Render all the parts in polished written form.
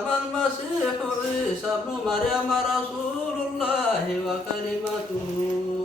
إنما المسيح عيسى ابن مريم رسول الله وكلمته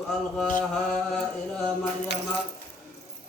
ألقاها إلى مريم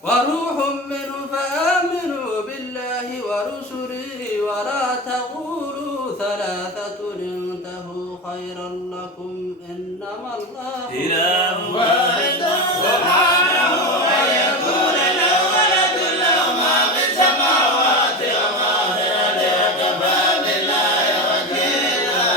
وروح منه فآمنوا بالله ورسله ولا تقولوا ثلاثة انتهوا خيرا لكم إنما الله إله واحد سبحانه أن يكون له ولد له ما في السماوات وما في الأرض وكفى بالله وكيلا.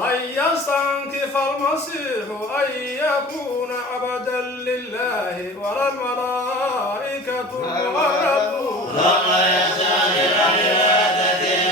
من يستنكف المسيح أن يكون عبدا لله ولا الملائكة المقربون وما يشاء بعبادته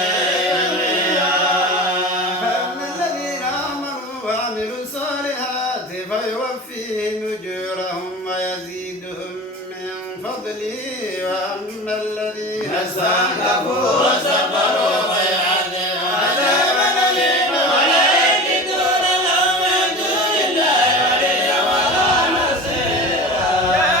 فأما الذين آمنوا وعملوا الصالحات فيوفيهم أجورهم ويزيدهم من فضله وأما الذين استنكفوا واستكبروا فيعذبهم عذابا أليما ولا يجدون لهم من دون الله وليا ولا نصيرا. يا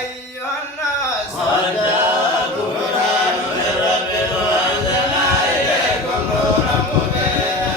أيها الناس قد جاءكم برهان من ربكم وأنزلنا إليكم نورا مبينا.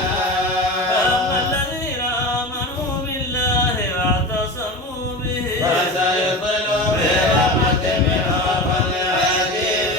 فأما الذين آمنوا بالله واعتصموا به فسيدخلهم في رحمة منه وفضل عظيم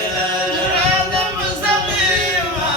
صراطا مستقيما.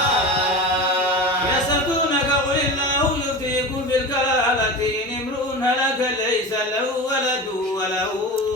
يسألونك قل الله يفتيكم في الكلالة إن امرؤ هلك ليس له ولد وله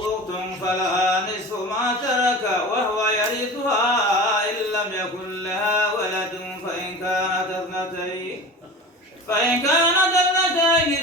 أخت فلها نصف ما ترك وهو يرثها إن لم يكن لها ولد فإن كانت اثنتين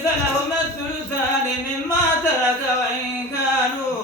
فلهما الثلثان مما ترك وإن كانوا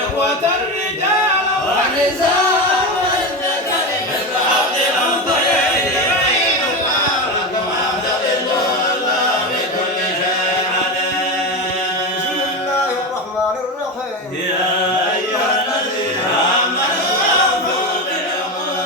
إخوة رجالا ونساء فالذكر مثل حظ الأنثيين فإن الله كما تضل الله بكل شيء عليم. بسم الله الرحمن الرحيم. يا أيها الذين آمنوا أوفوا بالعقود.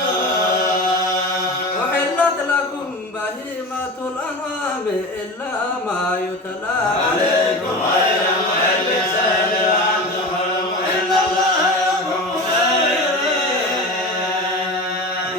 أحلت لكم بهيمة الأنعام إلا ما يتلى عليكم غير محل سيد وأنتم حرم إن الله يحكم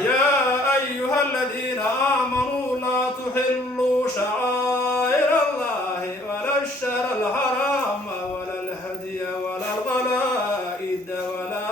يا أيها الذين آمنوا لا تحلوا شعائر الله ولا الشهر الحرام ولا الهدي ولا القلائد ولا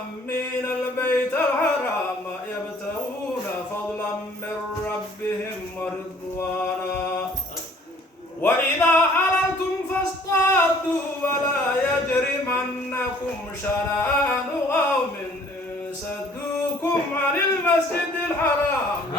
آمين البيت الحرام يبتغون فضلا من ربهم ورضوانا وإذا حللتم فاصطادوا ولا يجرمنكم شنآن قوم إن صدوكم عن المسجد الحرام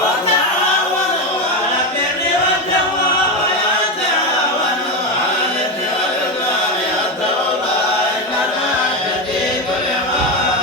وتعاونوا على البر والتقوى ولا تعاونوا على الإثم والعدوان واتقوا الله إن الله شديد العقاب.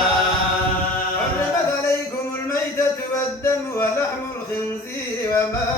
حرمت عليكم الميتة والدم ولحم الخنزير وما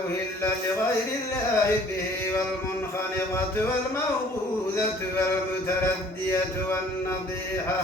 أهل لغير الله به والمنخنقة والموقوذة والمتردية والنضيحة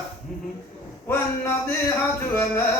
وما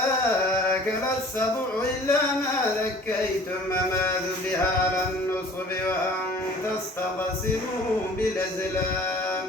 أكل السبع إلا ما ذكيتم وما ذبح على النصب وأن تستقسموا بالأزلام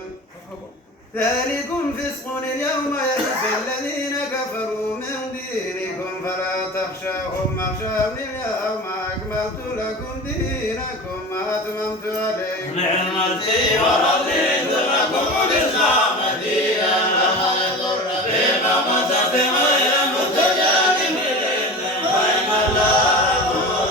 ذلكم فسق اليوم يئس الذين كفروا من دينكم فلا تخشاهم واخشوني اليوم أكملت لكم دينكم وأتممت عليكم نعمتي ورضيت لكم الإسلام دينا ومن ضر فيما مسست غير متجانب لله فإن الله غفور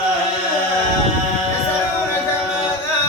رحيم. يسألونك ماذا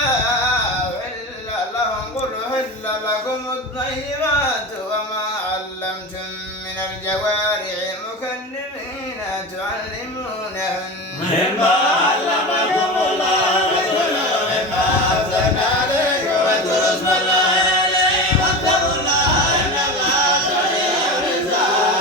أحل لهم قل أحل لكم الطيبات وما علمتم من الجوارح مكلمين تعلمونهن مما علمكم الله وكلوا مما أمسكنا عليكم واذكروا اسم الله عليه واتقوا الله إن الله سريع الحساب.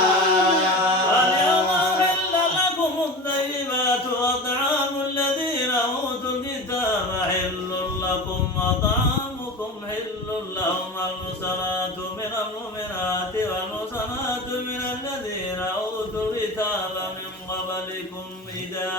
اليوم أحل لكم الطيبات وطعام الذين أوتوا الكتاب حل لكم وطعامكم حل لهم المحصنات من المؤمنات والمحصنات من الذين أوتوا الكتاب من قبلكم إذا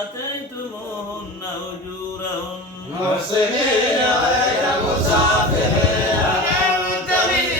آتيتموهن أجورهن محصنين غير مسافحين ولا متخذي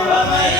ومن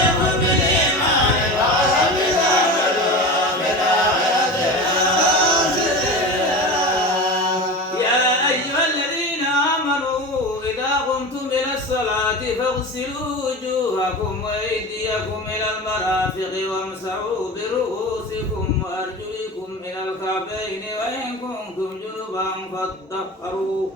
وأيديكم إلى المرافق وامسحوا برؤوسكم وأرجلكم إلى الكعبين وإن كنتم جنبا فاطهروا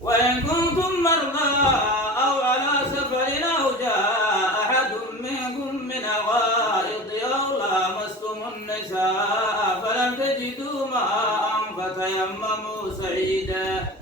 وإن كنتم مرضى أو على سفر أو جاء أحد منكم من الغائط أو لامستم النساء فلم تجدوا ماء فتيمموا سعيدا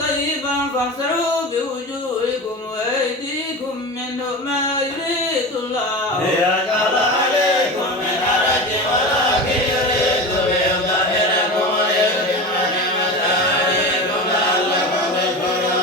طيبا فامسحوا بوجوهكم وأيديكم منه ما يريد الله ليجعل عليكم من حرج ولكن يريد ليطهركم ويتم نعمته عليكم لعلكم تشكرون.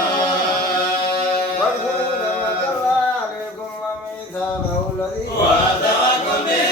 واذكروا نعمة الله عليكم وميثاقه الذي وأتاكم به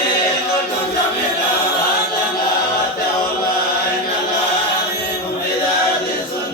قلتم سمعنا وأطعنا واتقوا الله إن الله عليم بذات الصدور.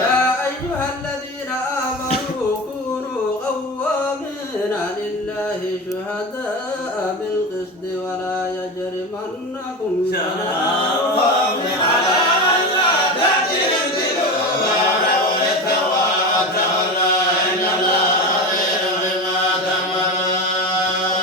يا أيها الذين آمنوا كونوا قوامين لله شهداء بالقسط ولا يجرمنكم شنآن قوم على ألا تعتدلوا واعلموا التقوى واتقوا الله إن الله خبير بما تعملون.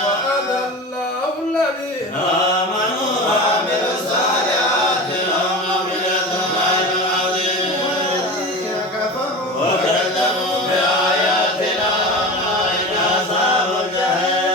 وعد الله الذين آمنوا وعملوا الصالحات لهم مغفرة وأجر عظيم والذين كفروا وكذبوا بآياتنا أولئك أصحاب الجحيم.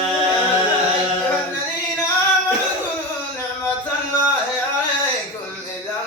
الذين آمنوا اذكروا نعمة الله عليكم إذا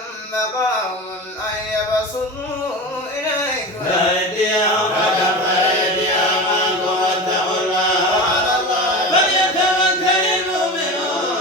قوم أن يبسطوا إليكم أيديهم فكف أيديهم عنكم واتقوا الله وعلى الله فليتوكل المؤمنون.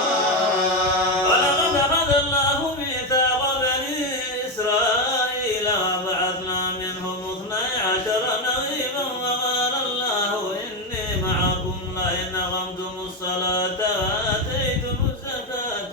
ولقد أخذ الله ميثاق بني إسرائيل وبعثنا منهم 12 نقيبا وقال الله إني معكم لئن أقمتم الصلاة وآتيتم الزكاة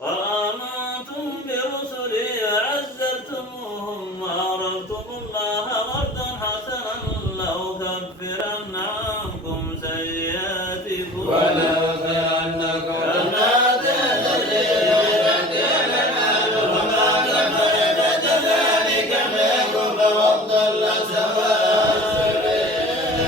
وآمنتم برسلي وعزرتموهم وأقرضتم الله قرضا حسنا لأكفرن عنكم سيئاتكم ولأدخلنكم جنات تجري من تحتها الأنهار وما كفرت كذلك منكم فضل سواء السبيل.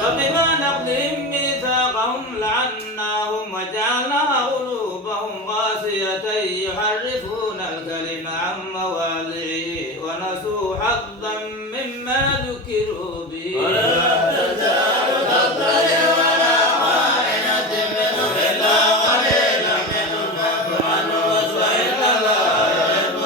فبما نقضهم ميثاقهم لعناهم وجعلنا قلوبهم قاسية يحرفون الكلم عن مواضعه ونسوا حظا مما ذكروا به ولا تزال تطلع على خائنة منهم إلا قليلا منهم فاعف عنهم واصفح إن الله يحب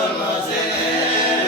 المحسنين.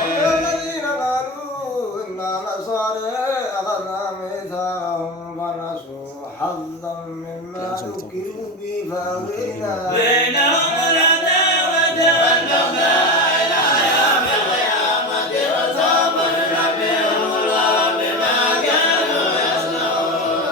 والذين قالوا إنا نصارى أخذنا ميثاقهم ونسوا حظا مما ذكروا به فأغرينا بينهم العداوة والبغضاء إلى يوم القيامة وسوف ينبئهم الله بما كانوا يصنعون.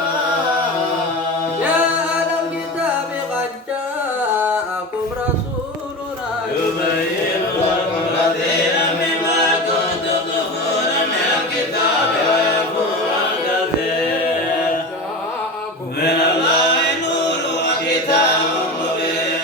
يا أهل الكتاب قد جاءكم رسولنا يبين لكم كثيرا مما كنتم تخفون من الكتاب ويعفو عن كثير. جاءكم من الله نور وكتاب مبين.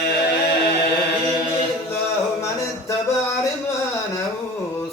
الله من اتبع رضوانه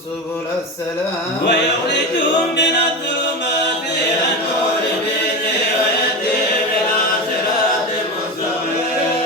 سبل السلام ويخرجهم من الظلمات إلى النور بإذنه ويهديهم إلى صراط مستقيم.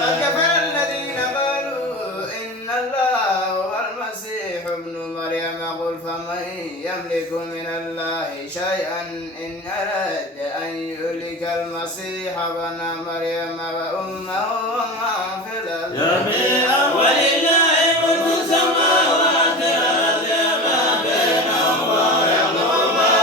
لقد كفر الذين قالوا إن الله هو المسيح ابن مريم قل فمن يملك من الله شيئا إن أراد أن يهلك المسيح ابن مريم وأمه ومن في الأرض جميعا ولله ملك السماوات والأرض وما بينهما ويخلق ما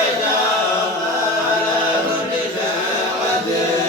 يشاء على كل شيء قدير.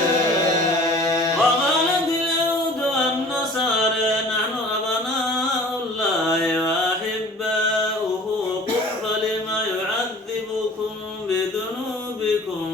وقالت اليهود والنصارى نحن أبناء الله وأحباؤه قل فلم يعذبكم بذنوبكم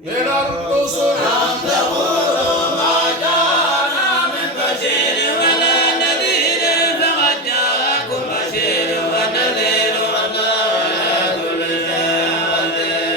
من الرسل أن تقولوا ما جاءنا من بشير ولا نذير فقد جاءكم بشير ونذير والله على كل شيء قدير.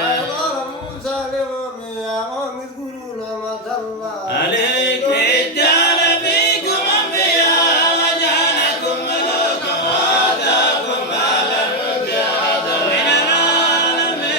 وقال موسى لقومه يا قوم اذكروا نعمة الله عليكم إذ جعل فيكم أنبياء وجعلكم ملوكا وآتاكم ما لم يؤت أحدا من العالمين.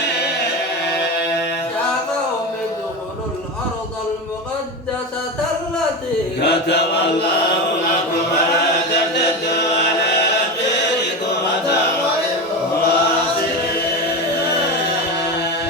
يا قوم ادخلوا الأرض المقدسة التي كتب الله لكم ولا ترتدوا على أدباركم فتنقلبوا خاسرين.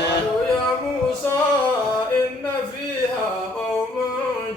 قالوا يا موسى إن فيها قوم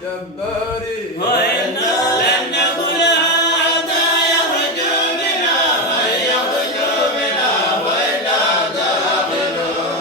جبارين وإنا لن ندخلها حتى يخرجوا منها فإن يخرجوا منها وإنا داخلون.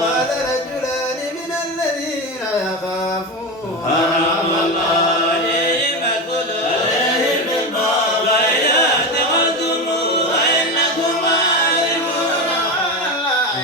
قال رجلان من الذين يخافون حرم الله عليهم الخلود الماء فإذا دخلتموه فإنكم عالمون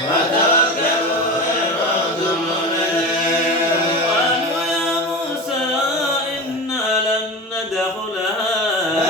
وتوكلوا إن كنتم مؤمنين. قالوا يا موسى إنا لن ندخلها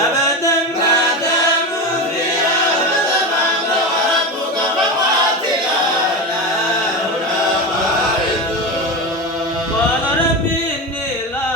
أبدا ما داموا فيها فاذهب أنت وربك فقاتلا إنا قاعدون. قال رب إني لا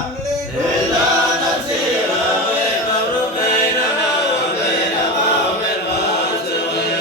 أملك إلا نفسي وأخي فافرق بيننا وبين قوم الفاسقين.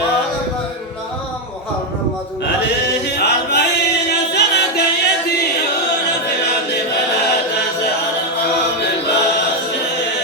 قال فإنها محرمة عليه 40 سنة يتيهون في الأرض فلا تسأل قوم الفاسقين.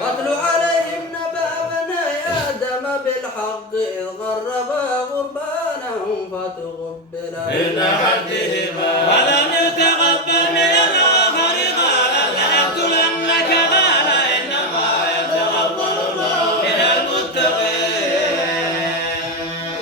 واتل عليهم نبأ بني آدم بالحق إذ قربا قربانا فتقبل من أحدهما ولم يتقبل من الآخر قال لنقتلنك قال إنما يتقبل الله من المتقين.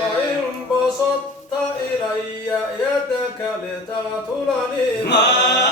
وإن بسطت إلي يدك لتقتلني ما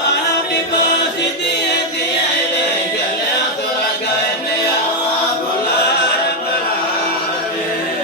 أنا بباسط يدي إليك لأقتلك إني أخاف الله رب العالمين.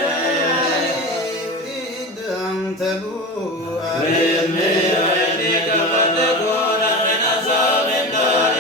يريد أن تبوء بإذني وإذنك فتكون من أصحاب النار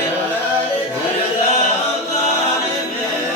وجزاء الظالمين.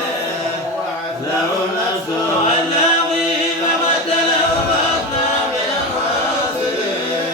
له النفس واللاغي فقتله فأكثر من الخاسرين.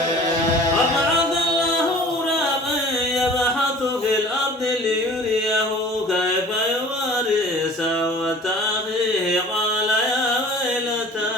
وبعث الله غرابا يبحث في الأرض ليريه كيف يواري سوءة أخيه قال يا ويلتى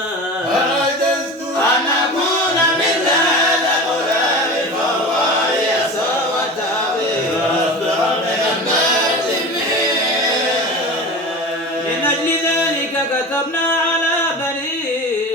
وعجزت أن أكون مثل هذا الغلام فواري سوءة أخيه وأصبح من النادمين. من أجل ذلك كتبنا على بني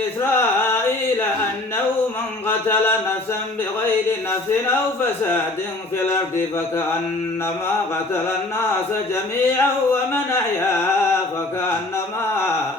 إسرائيل أنه من قتل نفسا بغير نفس أو فساد في الأرض فكأنما قتل الناس جميعا ومن أحيا فكأنما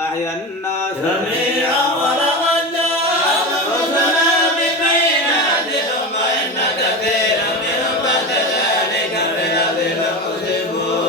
أحيا الناس جميعا ولقد جاءهم رسلنا بالبينات ثم إن كثيرا منهم بعد ذلك من المسلمون.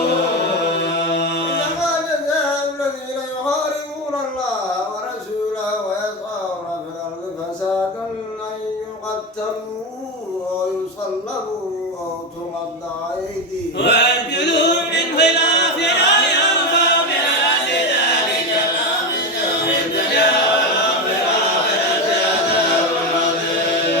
إنما جزاء الذين يحاربون الله ورسوله ويسعون في الأرض فسادا أن يقتلوا أو يصلبوا أو تقطع أيديهم وأرجلهم من خلاف أو ينفوا من أهل ذلك لهم منهم في الدنيا ولهم في الآخرة عذاب عظيم.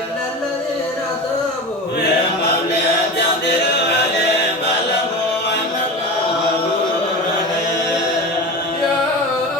إلا الذين تابوا من قبل أن تقدروا عليهم فاعلموا أن الله غفور رحيم. يا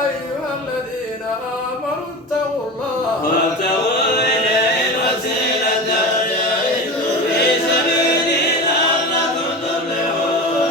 أيها الذين آمنوا اتقوا الله وابتغوا إليه الوسيلة وجاهدوا في سبيله لعلكم تفلحون.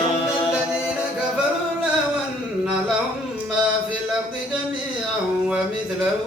إن الذين كفروا لو أن لهم ما في الأرض جميعا ومثله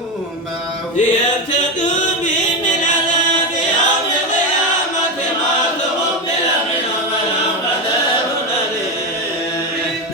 معه ليفتدوا به من عذاب يوم القيامة ما تقبل منهم ولهم عذاب أليم.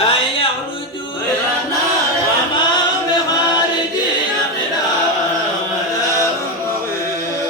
أن يخرجوا إلى النار وما هم بخارجين منها ولهم عذاب مقيم.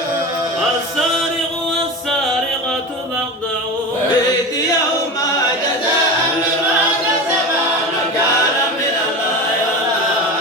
السارق والسارقة فاقطعوا أيديهما جزاء بما كسبا نكالا من الله والله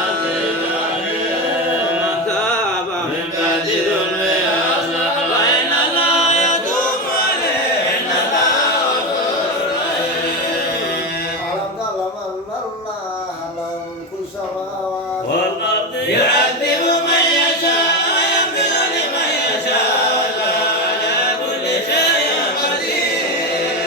يعذب من يشاء ويغفر لمن يشاء والله على كل شيء قدير.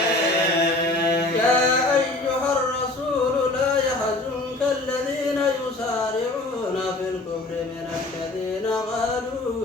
يا أيها الرسول لا يحزنك الذين يسارعون في الكفر من الذين قالوا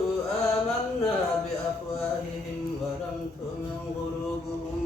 آمنا بأفواههم ولم تؤمن قلوبهم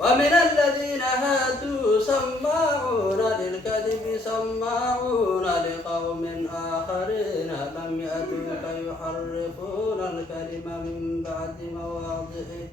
ومن الذين هادوا سماعون للكذب سماعون لقوم آخرين لم يأتوك يحرفون الكلم من بعد مواضعه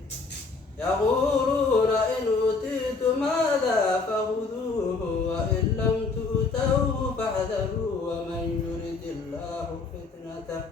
يقولون إن أوتيتم هذا فخذوه وإن لم تؤتوه فاحذروا ومن يرد الله فتنته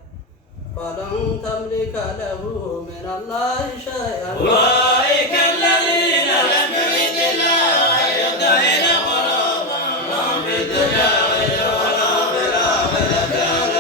فلن تملك له من الله شيئا. أولئك الذين لم يرد الله أن يطهر قلوبهم في الدنيا ولهم في الآخرة عذاب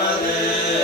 عظيم.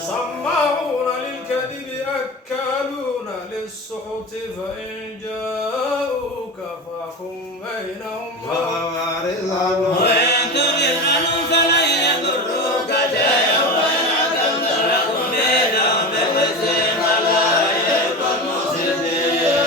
سماعون للكذب أكالون للسحت فإن جاءوك فاحكم بينهم وأعرض عنهم وإن تغفر عنهم فلن يضروك شيئا وإن حكمت لهم بينهم بالقسط ولا يحب المفسدين.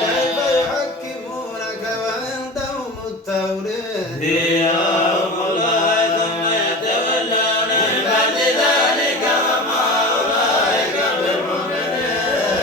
كيف يحكمونك وعندهم التوراة فيها حكم الله ثم يتولون من بعد ذلك وما أولئك بالمؤمنين.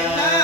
إنا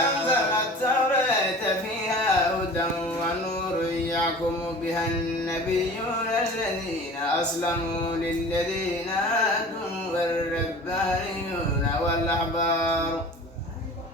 أنزلنا التوراة فيها هدى ونور يحكم بها النبيون الذين أسلموا للذين هادوا والربانيون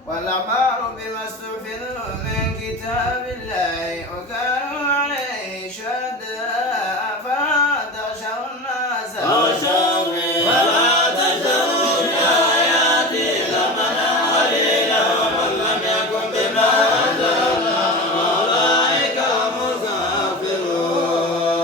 والأحبار بما استحفظوا من كتاب الله وكانوا عليه شهداء فلا تخشوا الناس واخشوني ولا تشتروا بآياتي ثمنا قليلا ومن لم يكن بما أنزل الله أولئك هم الكافرون.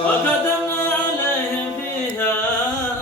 وكتبنا عليهم فيها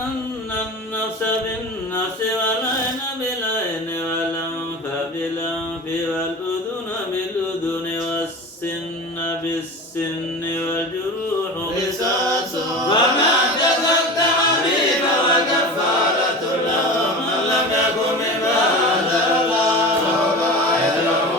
أن النفس بالنفس والعين بالعين والأنف بالأنف والأذن بالأذن والسن بالسن والجروح قصاص وما تصدق به وكفارة له من لم يكن مما أنزل الله أولئك هم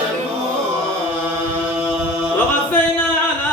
الظالمون. وقفينا على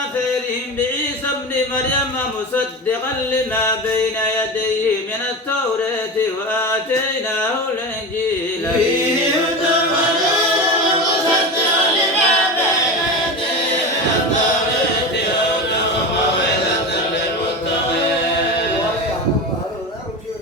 آثارهم بعيسى ابن مريم مصدقا لما بين يديه من التوراة وآتيناه الإنجيل فيه هدى ونور مصدقا لما بين يديه من التوراة وهدى وموعظة للمتقين.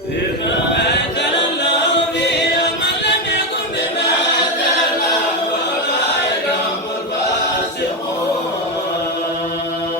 بما أنزل الله به ومن لم يكن بما أنزل الله أولئك هم الفاسقون.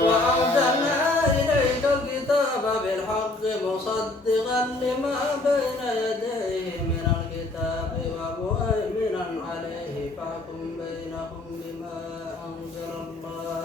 وأنزلنا إليك الكتاب بالحق مصدقا لما بين يديه من الكتاب ومؤمنا عليه فاحكم بينهم بما أنزل الله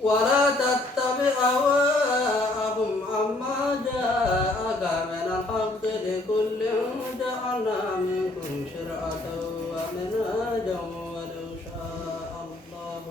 ولا تتبع أهواءهم عما جاءك من الحق لكل جعلنا منكم شرعة ومنهاجا ولو شاء الله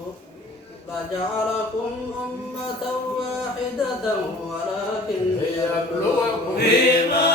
لجعلكم أمة واحدة ولكن ليبلوكم فيما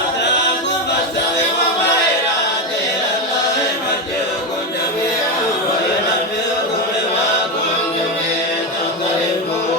آتاكم فاستقيموا غير عدل الله يمتعكم جميعا وينبئكم بما كنتم به تختلفون.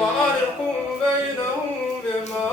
وأرقوا بينهم بما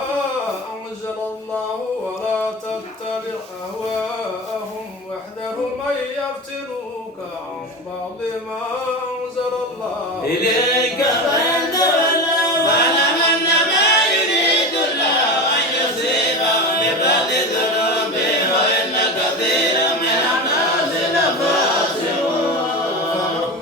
أنزل الله ولا تتبع أهواءهم واحذروا من يفتنوك عن بعض ما أنزل الله إليك فإن تولوا فاعلم أنما يريد الله أن يصيبهم ببعض ذنوبهم وإن كثيرا من الناس لفاسقون. فحكم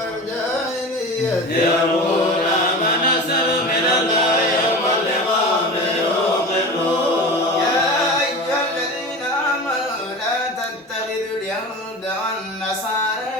الجاهلية يقولون من أسر من الله يوم اللقاء يوقنون. يا أيها الذين آمنوا لا تتخذوا اليهود والنصارى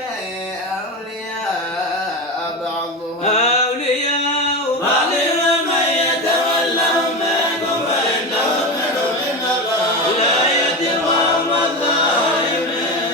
أولياء بعضهم أولياء بعض ومن يتولهم منكم فإنهم منهم إن الله لا يهدي القوم الظالمين.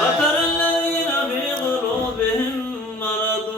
وترى الذين في قلوبهم مرض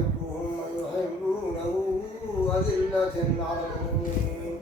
يحبهم ويحبونه أذلة على المؤمنين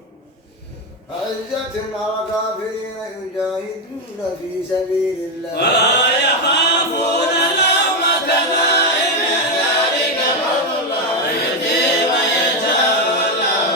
أعزة على الكافرين يجاهدون في سبيل الله ولا يخافون لومة لائم ذلك فضل الله يؤتيه من يشاء والله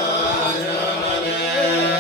واسع عليم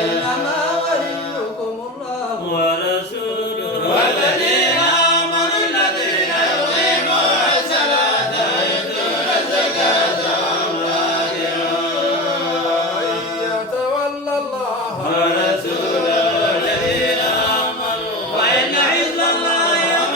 إنما وليكم الله ورسوله والذين آمنوا الذين يقيمون الصلاة ويؤتون الزكاة وهم راكعون ومن يتولى الله ورسوله والذين آمنوا وإن حزب الله هم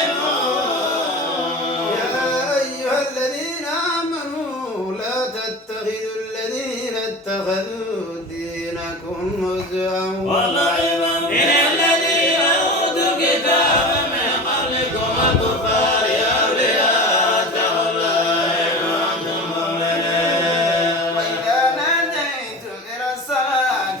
الغالبون يا أيها الذين آمنوا لا تتخذوا الذين اتخذوا دينكم هزوا ولعبا من الذين أوتوا الكتاب من قبلكم والكفار أولياء اتقوا الله إن كنتم مؤمنين وإذا ناديتم إلى الصلاة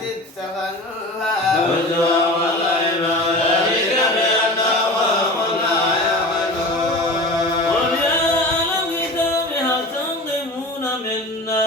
اتخذوها هزوا ولعبا ذلك بأنهم لا يعملون قل يا أهل الكتاب هل تنقمون منا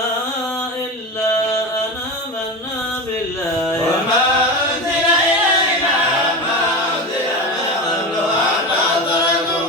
إلا أن آمنا بالله وما أنزل إلينا ما أنزل من قبل وأن أطعتم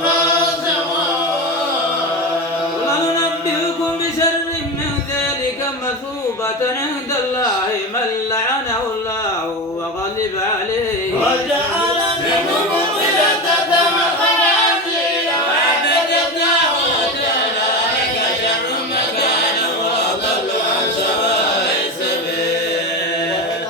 فاسقون وننبئكم بشر من ذلك مثوبة عند الله من لعنه الله وغضب عليه وجعل منهم قردة وخنازير وعبد الطاغوت أولئك شر مكانا وأضل عن سواء السبيل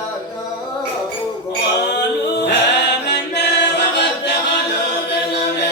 قالوا آمنا وقد دخلوا بالأمر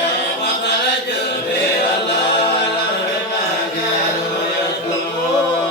وخرجوا به الله أعلم بما كانوا يكتمون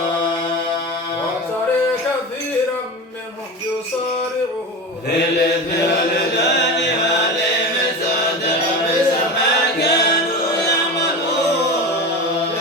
وترى كثيرا منهم يصارعون في الإثم والعدوان والإفساد لبئس ما كانوا يعملون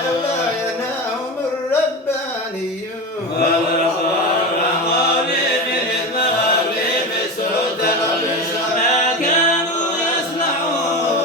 لولا ينهاهم الربانيون والأخبار عن قولهم الإثم وقولهم السود لبئس ما كانوا يصنعون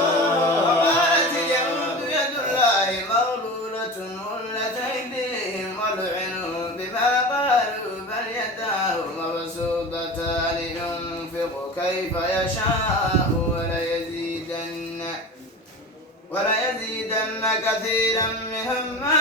وقالت اليهود يد الله مغلولة غلت أيديهم ولعنوا بما قالوا بل يداه مبسوطتان ينفق كيف يشاء وليزيدن كثيرا منهم ما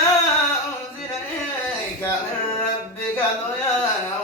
أنزل إليك من ربك طغيانا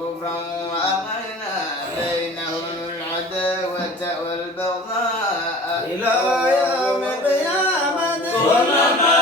وكفرا وأغنى بينهم العداوة والبغضاء إلى يوم القيامة كلما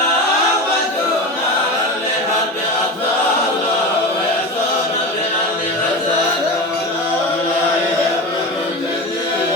أوقدوا نارا للحرب أطفأها الله ويسعون في الأرض فسادا والله لا يحب المفسدين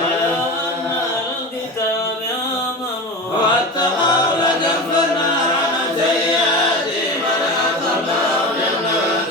ولو أن أهل الكتاب آمنوا واتقوا لكفرنا عنهم سيئاتهم ولأدخلناهم جنات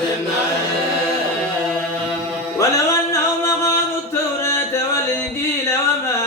النعيم ولو أنهم أقاموا التوراة والإنجيل وما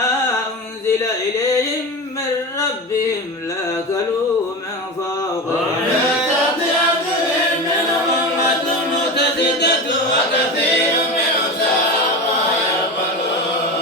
أنزل إليهم من ربهم لأكلوا من فوقهم ومن تحت أرجلهم منهم أمة مقتصدة وكثير منهم ساء ما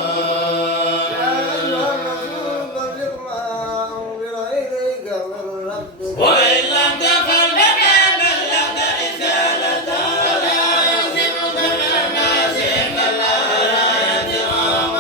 يعملون يا أيها الرسول بلغ ما أنزل إليك من ربك وإن لم تفعل فما بلغت رسالته ولا يحسبك من الناس إن الله لا يهدي القوم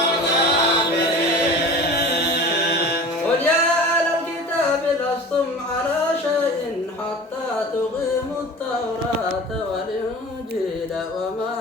الكافرين قل يا أهل الكتاب لستم على شيء حتى تقيموا التوراة والإنجيل وما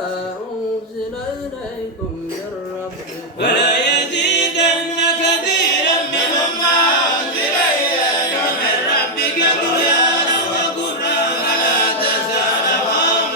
أنزل إليكم من ربكم ولا يزيدن كثيرا منهم ما أنزل إليك من ربك طغيانا وكفرا ولا تزال قوم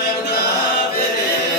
الكافرين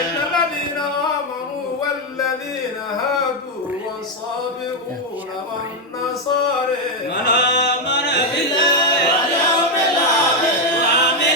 إن الذين آمنوا والذين هادوا والصابئون والنصارى من آمن بالله واليوم الآخر وعمل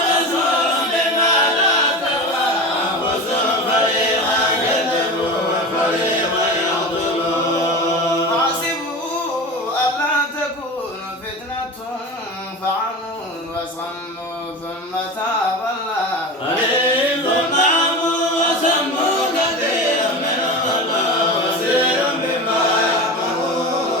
فعموا وصموا ثم تاب الله عليهم ثم عموا وسموا كثير منهم الله بصير بما يعملون.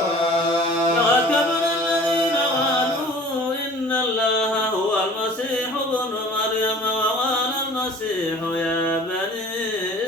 لقد كفر الذين قالوا إن الله هو المسيح ابن مريم وقال المسيح يا بني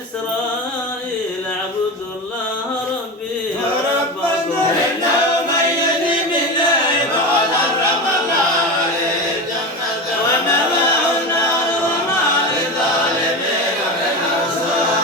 إسرائيل اعبدوا الله ربي وربكم إنه من يؤمن بالله فقد حرم الله عليه الجنة ومأواه النار وما للظالمين من أنصار.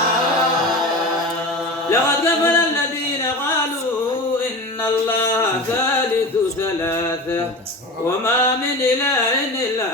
لقد كفر الذين قالوا إن الله ثالث ثلاثة وما من إله إلا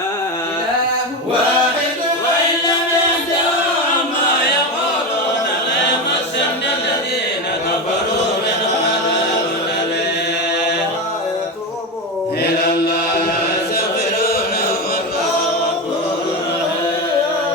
واحد وإن لم ينتهوا عما يقولون ليمسن الذين كفروا منهم عذاب أليم. يتوبوا إلى الله يستغفرونه والله غفور رحيم.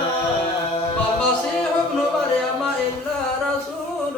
والمسيح ابن مريم إلا رسول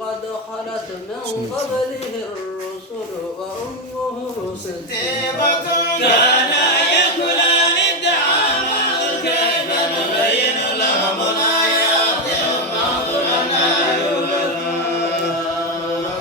قد خلت من قبله الرسل وأمه صديقة كانا يأكلان الطعام انظر كيف نبين لهم الآيات ثم انظر أنى يؤفكون.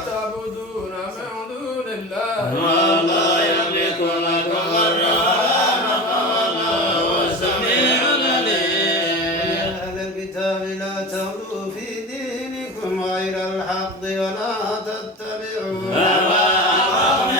تعبدون من دون الله والله يملك لكم الرحمن والله هو السميع العليم. أهل الكتاب لا تغلوا في دينكم غير الحق ولا تتبعوا أهواءهم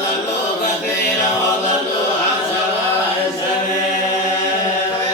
أضلوا كثيرا وضلوا عن سواء السبيل.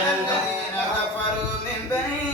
الذين كفروا من بني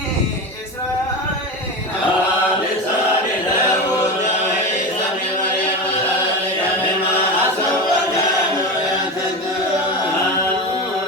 إسرائيل على لسان داود وعيسى بن مريم ذلك بما عصوا وكانوا يعتدون.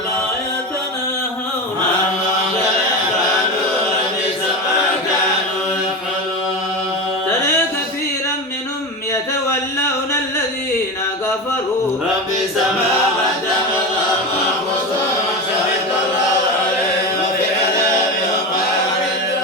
لا يتناهون عن منكر فعلوه لبئس ما كانوا يفعلون. ترى كثيرا منهم يتولون الذين كفروا رب السماء قدم الله أنفسهم شهد الله عليهم وفي عذابهم خالدون.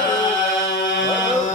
كانوا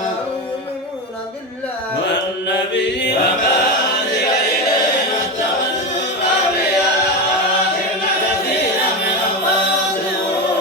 يؤمنون بالله والنبي وما أنزل إليهم اتخذوا أولياء إن كثيرا منهم فاسقون.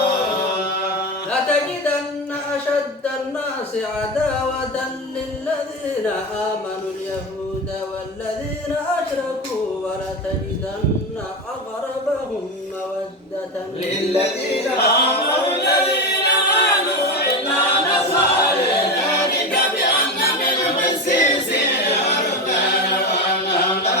لتجدن أشد الناس عداوة للذين آمنوا اليهود والذين أشركوا ولتجدن أقربهم مودة للذين آمنوا الذين قالوا إنا نصارى ذلك بأن منهم قسيسين ورهبانا وأنهم لا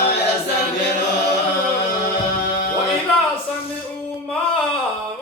يستكبرون. وإذا سمعوا ما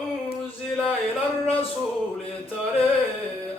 أنزل إلى الرسول ترى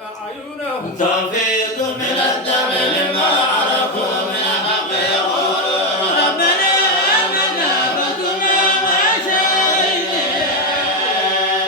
أعينهم تفيض من الدم مما عرفوا من الحق يقولون ربنا آمنا فاكتبنا مع الشاهدين.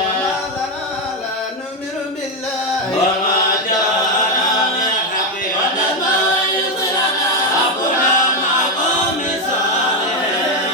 وما لنا لا نؤمن بالله وما جاءنا من الحق ونتمنى أن يصلنا حقنا مع قوم صالحين.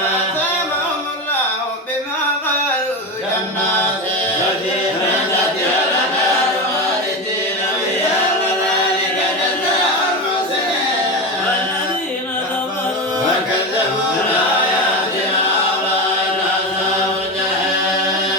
فأتابعهم الله بما قالوا جنات تجري من تحتها الأنهار خالدين فيها وذلك جزاء المحسنين. والذين كفروا وكذبوا بآياتنا أولئك أصحاب الجحيم.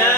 يا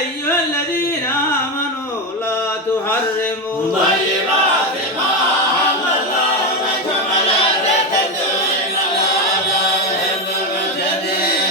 أيها الذين آمنوا لا تحرموا طيبات ما أحل الله لكم ولا تعتدوا إن الله لا يحب المعتدين.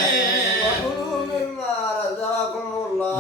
وكلوا مما رزقكم الله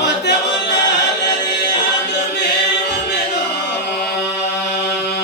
واتقوا الله الذي أنتم به مؤمنون.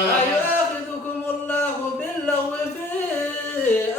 لا يؤاخذكم الله باللغو في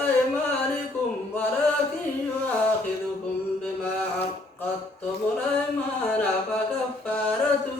أيمانكم ولكن يؤاخذكم بما عقدتم الأيمان فكفارته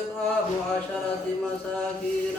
إطعام 10 مساكين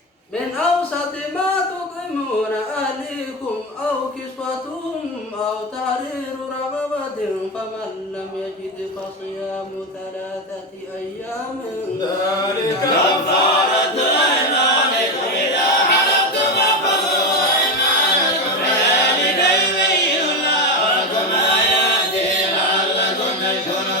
من أوسط ما تطعمون أهليكم أو كسوتهم أو تحرير رقبة فمن لم يجد فصيام 3 أيام ذلك كفارة أيمانكم إذا حلفتم واحفظوا أيمانكم كذلك يبين الله لكم آياته لعلكم تشكرون.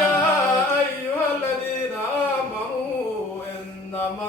يا أيها الذين آمنوا إنما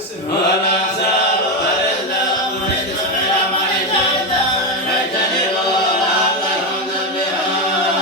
والاسم والأنساب والإسلام والإثم والأمر شهدا فاجتنبوا لعلكم تفلحون.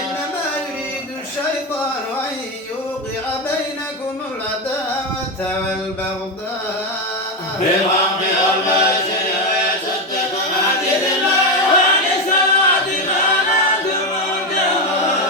إنما يريد الشيطان أن يوقع بينكم العداوة والبغضاء في الحق والميسر ويصدكم عن ذكر الله وعن الصلاة فهل أنتم منتهون.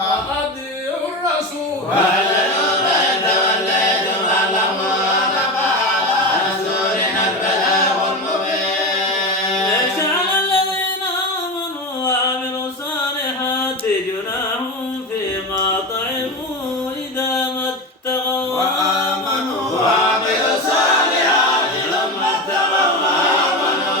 وأطيعوا الرسول واعلنوا فإن توليتم فاعلموا أنما على رسولنا البلاغ المبين. ليس على الذين آمنوا وعملوا الصالحات جناح فيما طعموا إذا ما اتقوا وآمنوا وعملوا الصالحات ثم اتقوا وآمنوا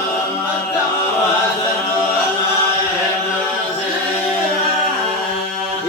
ثم اتقوا وأحسنوا والله يحب المحسنين.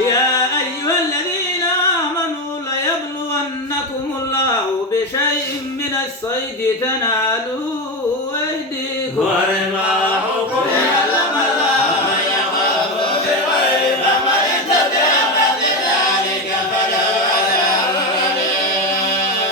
يا أيها الذين آمنوا ليبلونكم الله بشيء من الصيد تنالوا أيديكم ورماحكم ليعلم الله من يخافه بالغيب فمن اهتدى بعد ذلك فله عذاب أليم.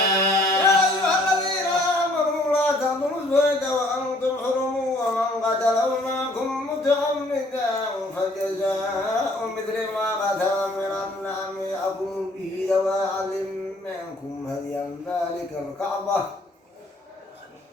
يا أيها الذين آمنوا لا تقتلوا الصيد وأنتم حرم ومن قتله منكم متعمدا فجزاء مثل ما قتل من النعم يأكل به ذوى عدل منكم هديا ذلك الكعبة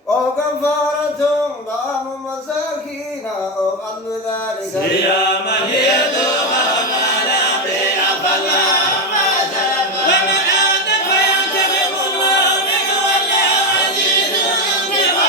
أو كفارة طعام مساكين أو عدل ذلك صياما ليذوق وبال أمره عفى الله عما سلف ومن عاد فينتقم الله منه والله عزيز ذو انتقام.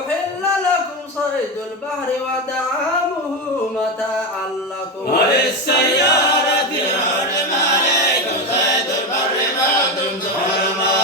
أحل لكم صيد البحر وطعامه متاعا لكم وللسيارة حرم عليكم صيد البر ما دمتم حرما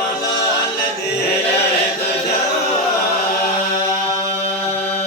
والله الذي إليه تشرون.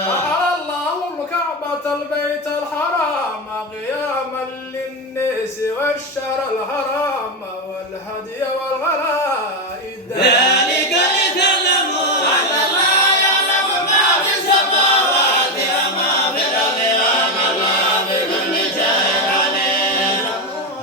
وأرى الله الكعبة البيت الحرام قياما للناس والشهر الحرام والهدي والغلائد ذلك لتعلموا أن الله يعلم ما في السماوات وما في الأرض وأن الله بكل شيء عليم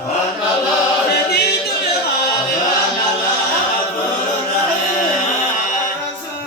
وأن الله شديد العقاب وأن الله غفور رحيم.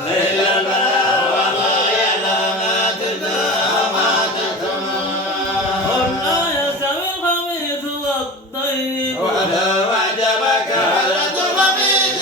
إلا البلاء والله يعلم ما تبدون وما تكتمون. قل لا يستوي الخبيث والطيب ولو أعجبك كثرة الخبيث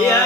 يا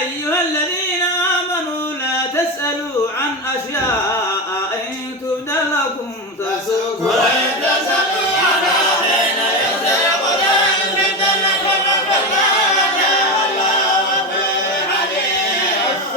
أيها الذين آمنوا لا تسألوا عن أشياء إن تبد لكم تسؤكم وإن تسألوا عنها حين يصدق لا يصدق لكم الله في حديث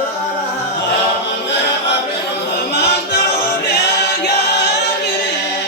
يوم من قبلكم وما أصدروا بها كافرين.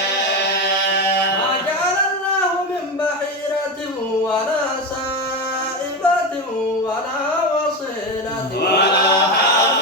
ما جعل الله من بحيرة ولا سائبة ولا وصيلة ولا حام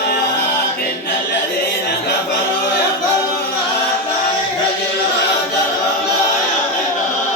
ولكن الذين كفروا يفترون على الله الكذب وأكثرهم لا يعقلون.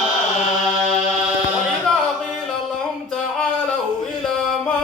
وإذا قيل لهم تعالوا إلى ما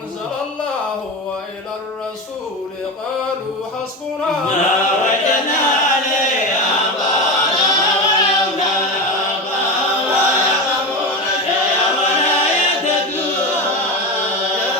أنزل الله وإلى الرسول قالوا حسبنا ما وجدنا عليه آباءنا ولو كان آباءهم لا يعلمون شيئا ولا يهتدون.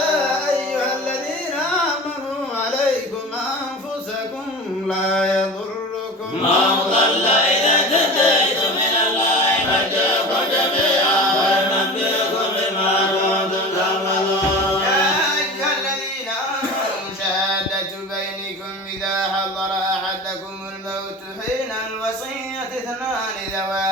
يا أيها الذين آمنوا عليكم أنفسكم لا يضركم من ضل إذا اهتديتم إلى الله مرجعكم جميعا وينبئكم بما كنتم تعملون. يا أيها الذين آمنوا شهادة بينكم إذا حضر أحدكم الموت حين الوصية اثنان ذوى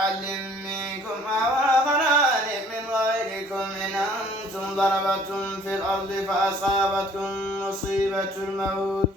عدل منكم أو آخران من غيركم إن أنتم ضربتم في الأرض فأصابتكم مصيبة الموت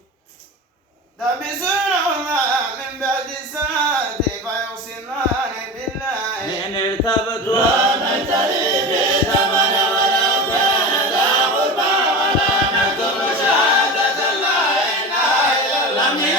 تحبسونهما من بعد الصلاة فيقسمان بالله إن ارتبتوا فنشتري به ثمنا ولو كان ذا قربى ولا نكتم شهادة الله إنا إذا لمن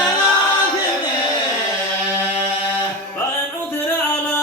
الآثمين. فإن عثر على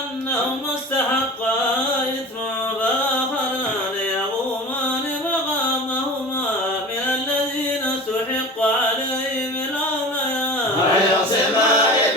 أنهما استحقا إثما فآخران يقومان مقامهما من الذين استحق عليهم الأولياء ويقسمان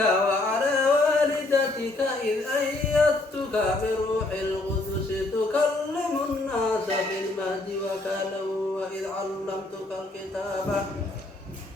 وعلى والدتك إذ أيدتك بروح القدس تكلم الناس في المهد وكهلا وإذ علمتك الكتاب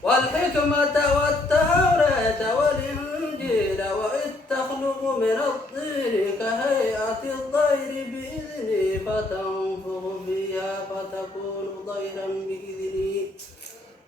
والحكمة والتوراة والإنجيل وإذ تخلق من الطين كهيئة الطير بإذني فتنفخ فيها فتكون طيرا بإذني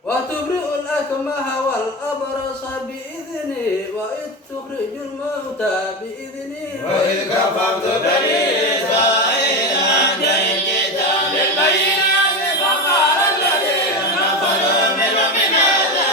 وتبرئ الأكمه والأبرص بإذني وإذ تخرج الموتى بإذني وإذ كفرت بني إسرائيل أنجي الكتاب بالبينات فقال الذين كفروا منهم من هذا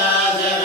ناصر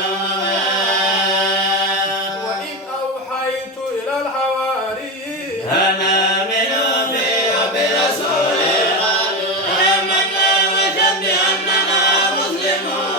وإذ أوحيت إلى الحواريين أن آمنوا بي وبرسولي قالوا آمنا واشهد بأننا مسلمون.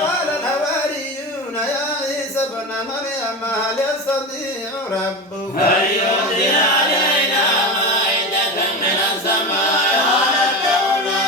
قال الحواريون يا عيسى ابن مريم هل يستطيع ربك أن يرسل علينا مائدة من السماء ونتقنا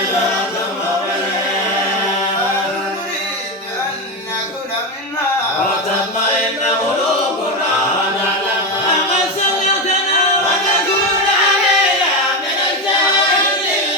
أجركم نريد أن نكون منها وتطمئن قلوبنا ونعلم أن سويتنا ونكون عليها من الجاهلين.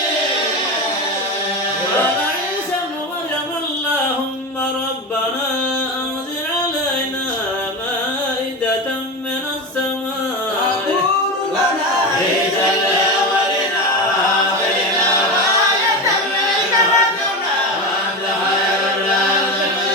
وعيسى ابن مريم اللهم ربنا أنزل علينا مائدة من السماء تقول لنا عيد الأولين وآخرين وآية منك ربنا وأنت خير الراحمين.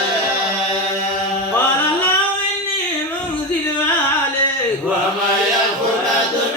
قال الله إني منزل عليك ومن يكفر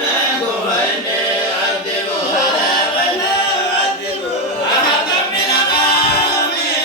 منكم فإني أعذبه عذابا لا أعذبه أحدا من العالمين.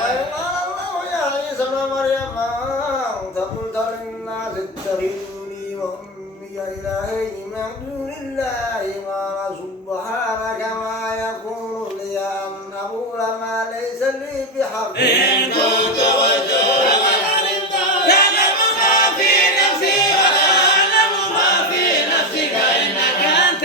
وإذ قال الله يا عيسى ابن مريم أنت قلت للناس اتخذوني وأمي إلهين من دون الله قال سبحانك ما يكون لي أن أقول ما ليس لي بحق إن كنت قلته فقد علمته تعلم ما في نفسي ولا أعلم ما في نفسك إنك أنت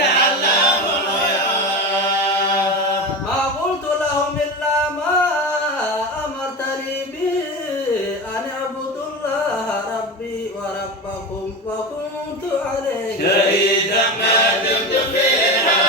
علام الغيوب. ما قلت لهم إلا ما أمرتني به أن اعبدوا الله ربي وربكم وكنت عليه شهيدا ما دمت فيها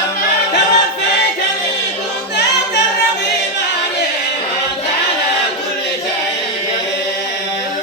توفيتني كنت أنت الرقيب عليه وأنت على كل شيء شهيد.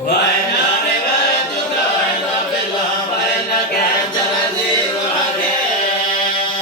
وإن عبادتك وإن تغفر لهم فإنك أنت العزيز الحكيم.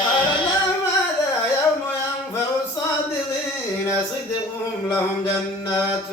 قال لهم هذا يوم ينفع الصادقين صدقهم لهم جنات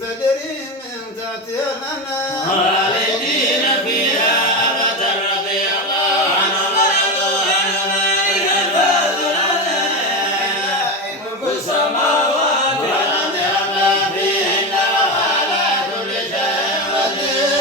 تجري من تحتها الأنهار خالدين فيها أبدا رضي الله عنهم ورضوا عنه ذلك الفوز العظيم. ملك السماوات والأرض وما فيهن وعلى كل شيء قدير.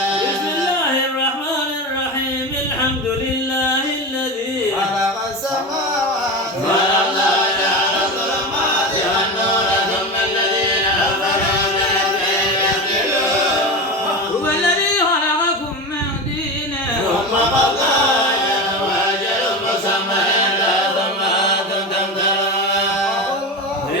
بسم الله الرحمن الرحيم الحمد لله الذي خلق السماوات والأرض وجعل الظلمات والنور ثم الذين كفروا بربهم يعدلون. هو الذي خلقكم من دين ثم قضى أجله وأجل مسمى عنده ثم أنتم تمترون. في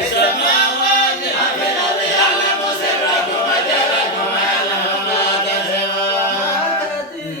السماوات وفي الأرض يعلم سركم وجهركم ويعلم ما تكسبون.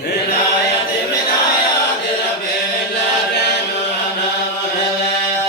من آية من آيات ربهم إلا كانوا عنها معرضين.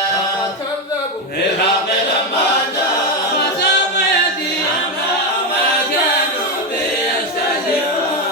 كذبوا بالحق لما جاء وسوف يأتي أما ما كانوا به يستهزئون.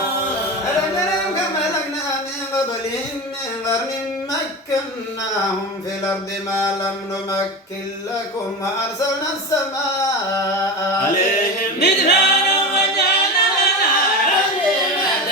ألم يروا كما أهلكنا من قبلهم من قرن مكناهم في الأرض ما لم نمكن لكم وأرسلنا السماء عليهم مدرارا وجعلنا لنا عزيمة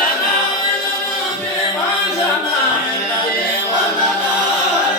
لما ونذنوبهم وسماء الليل والنهار.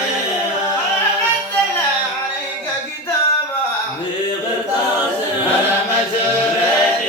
ونزلنا عليك كتابا في قرطاس ولمسوره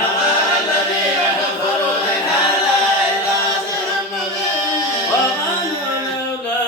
وقال الذين كفروا إن هذا إلا سحر مبين. وقالوا لولا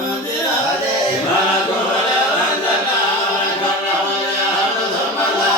أنزل عليه ملك ولو أنزلنا ملكا لقضي الأمر ثم لا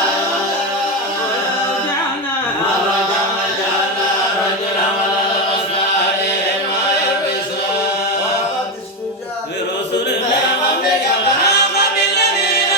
جعلنا مرة وجعلنا رجلا ولبسنا عليهم ما يلبسون. وقد استجاب برسل من قبلك وحاق بالذين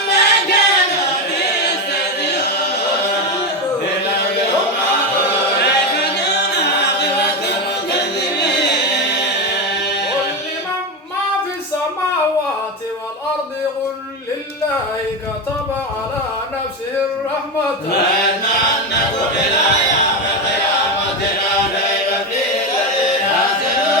لله كتب على نفسه الرحمة وأن أنكم إلى يوم القيامة لا ريب فيه الذين خسروا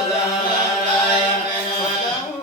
أنفسهم لا يؤمنون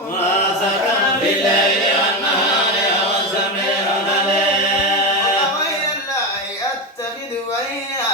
وسكن بالليل والنهار والسميع العليم وغير الله أتخذ وليا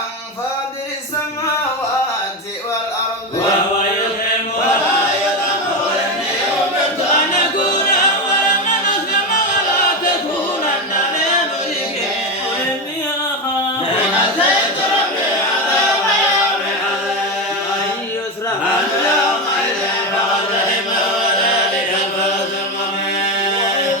فاطر السماوات والأرض وهو يطعم ولا يطعم إني أمرت أن أكون أول من أسلم ولا تكونن للمشركين إني أخاف إن عصيت ربي عذاب يوم عظيم يسرا أن يومئذ فقد رحمه وذلك الفوز المبين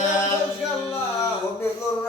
يمسك الله بضر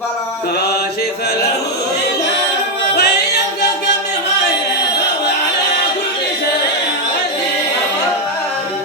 فلا كاشف له إلا هو وإن يمسك بخير فهو على كل شيء قدير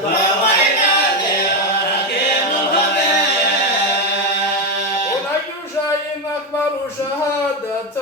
وهو العزيز الحكيم الخبير قل أي شيء أكبر شهادة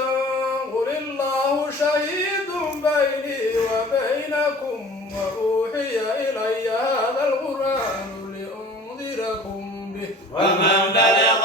قل الله شهيد بيني وبينكم وأوحي إلي هذا القرآن لأنذركم به ومن بلغ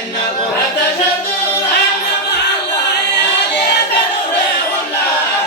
إنكم أتشهدون أن مع الله آلهة غير الله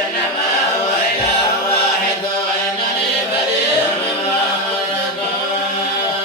إنما هو إله واحد وإنني بريء مما أشركون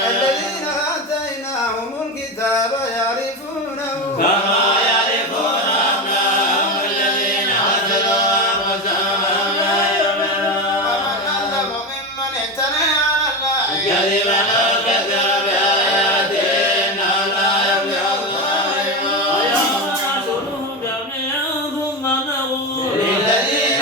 الذين آتيناهم الكتاب يعرفونه كما يعرفون أبناءهم الذين خسروا أنفسهم وهم لا يؤمنون ومن أظلم ممن افترى على الله كذبا أو كذب بآياته إنه لا يفلح الظالمون ويوم نحشرهم جميعا ثم نقول للذين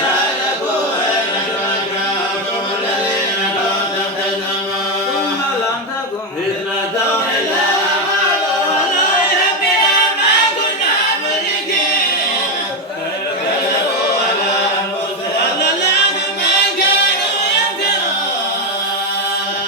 هلكوا أين شركاؤكم الذين كنتم تزعمون ثم لم تكن فتنتهم إلا قالوا والله ربنا ما كنا مشركين فكذبوا على أنفسهم وضلهم ما كانوا يفترون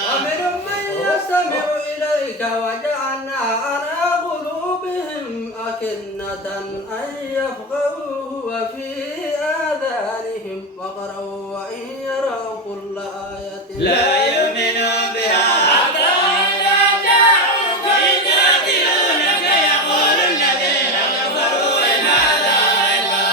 ومنهم من يستمع إليك وجعلنا على قلوبهم أكنة أن يفقهوه وفي آذانهم وقرا وإن يروا كل آية لا يؤمنون بها حتى إذا جاءوك يجادلونك يقول الذين كفروا إن هذا إلا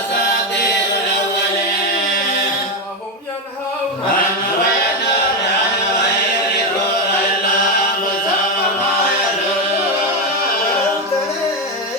أساطير الأولين وهم ينهون وأن وينهون عنه وإن يريدون إلا أنفسهم وما يشعرون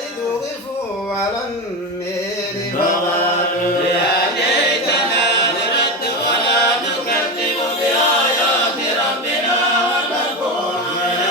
إذ وقفوا على النير وقالوا يا ليتنا نرد ولا نكذب بآيات ربنا ونكون من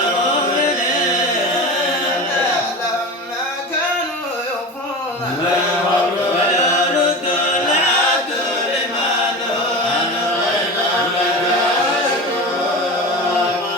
المؤمنين لما كانوا يخفون ولا ردوا لعادوا لما نهوا عنه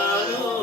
وقالوا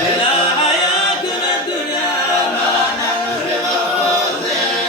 إلى حياتنا الدنيا ما نحن بمبعوثين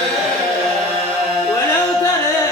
ولو ترى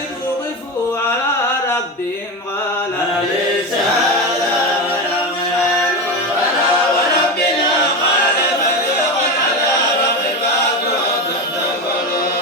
إذ وقفوا على ربهم قال أليس هذا ولم يعلموا بلى وربنا قال فذوقوا العذاب بما كنتم تكفرون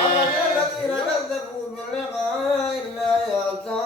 أما الذين كذبوا بلقاء الله حتى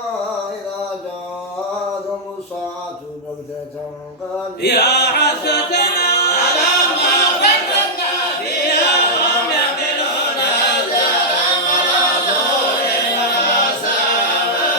إذا جاءتهم الساعة بغتة قالوا يا حسرتنا على ما فرطنا فيها وهم يحملون أوزارهم على ظهورهم وما ساء ما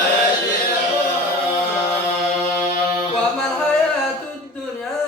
يزرون وما الحياة الدنيا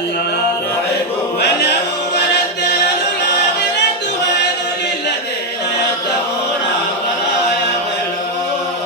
إلا لعب ولهو وللدار الآخرة خير للذين يتقون ولا يعقلون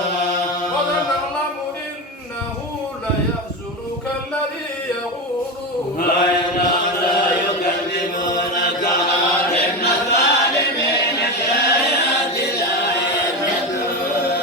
ونعلم إنه ليحزنك الذي يقولون غير لا يكذبونك ولكن الظالمين بآيات الله يجحدون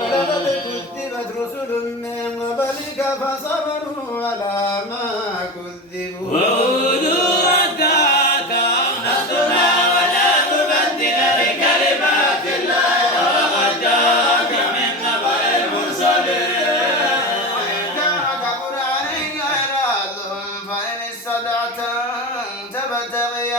ولقد كذبت رسل من قبلك فصبروا على ما كذبوا وأولوا حتى أتاهم نصرنا ولا مبدل لكلمات الله وقد جاءك من نبأ المرسلين وإن كان كبر عليك إرادهم فإن استطعت أن تبتغي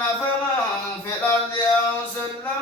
نفرا في الأرض أو سلما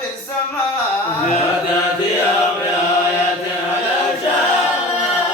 في السماء لا تأتيهم بآية ولو شاء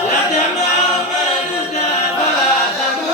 لجمعهم على الهدى فلا تكن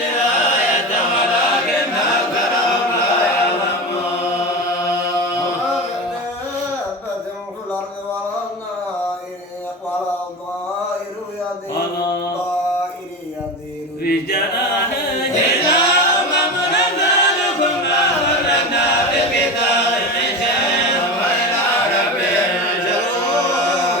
جناحيه إذا أمم نزلكم ما فرقنا في الكتاب من شيء وإلى ربهم يرجعون.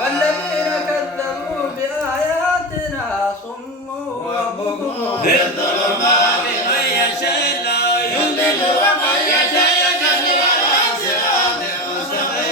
والذين كذبوا بآياتنا صم وبكم في الظلمات من يشاء الله يضلل ومن يشاء يهدي إلى صراط مستقيم.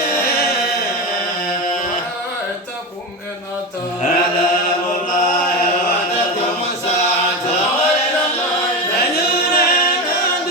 رأيتكم إن أتى عذاب الله وأتتكم الساعة وغير الله تدور عند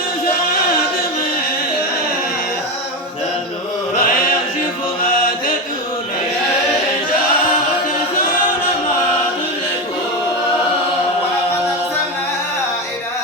تدور يكشف ما تدون إن شاء تزول ما تدركون. ولقد أرسلنا إلى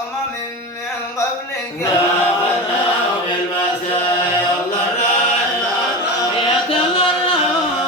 أمم من قبلك فأخذناهم بالبأساء والضراء لعلهم يتضرعون.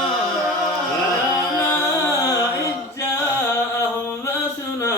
فلولا إذ جاءهم بأسنا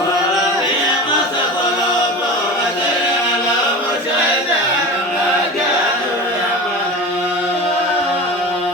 ولكن قست قلوبهم وزين لهم الشيطان ما كانوا يعملون.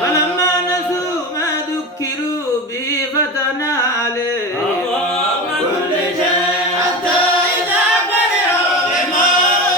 فلما نسوا ما ذكروا به فتحنا عليهم أبواب كل شيء حتى إذا فرحوا بما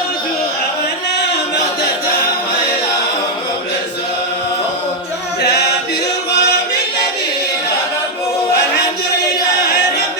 أوتوا أخذناهم بغتة وإذا هم مبلسون. دابر القوم الذين ظلموا والحمد لله رب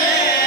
العالمين.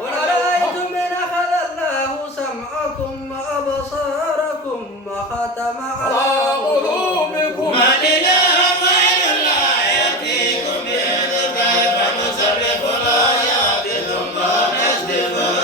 قل أرأيتم إن أخذ الله سمعكم وأبصاركم وختم على قلوبكم من إله غير الله يأتيكم به كيف نصرف الآيات ثم هم يصدفون.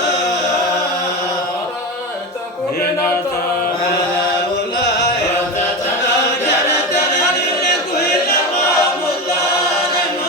رأيتكم إن أتى عذاب الله وتتناجل تنهل يهلك إلا القوم الظالمون.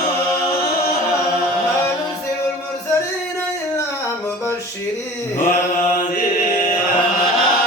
ما نرسل المرسلين إلا مبشرين والذين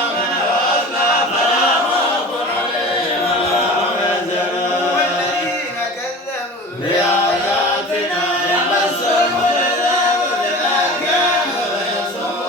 آمنوا وأصلحوا فلا خوف عليهم ولا هم يحزنون. والذين كذبوا بآياتنا يمسهم العذاب بما كانوا يصفون.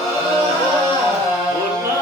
قل ما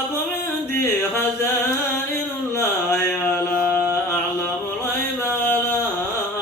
أقول لكم عندي خزائن الله ولا أعلم الغيب ولا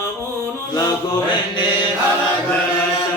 أقول لكم إني خلقت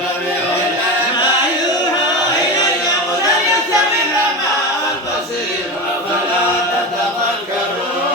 أتبع إلا ما يوحى إلي قل هل يستوي الأعمى والبصير أفلا تتفكرون.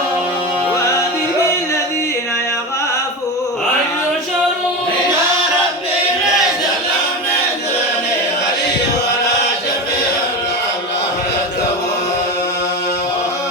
وهذه الذين يخافون أن يحشروا إلى ربهم ليس لهم من دونه ولي ولا شفيع لعلهم يتقون.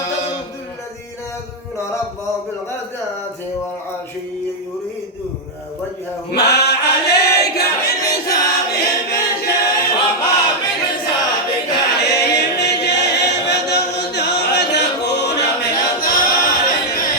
تود الذين يدعون ربهم بالغداة والعشي يريدون وجهه ما عليك من حسابهم من شيء وما من حسابك عليهم من شيء فتموت وتكون من الظالمين.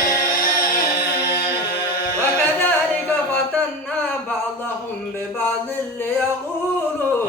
وكذلك فتنا بعضهم ببعض ليقولوا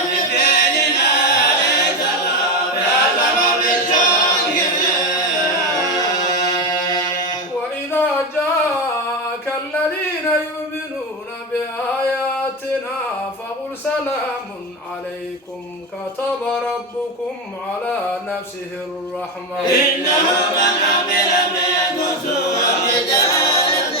وإذا جاءك الذين يؤمنون بآياتنا فقل سلام عليكم كتب ربكم على نفسه الرحمة إنه من عمل منكم سوءا بجهالة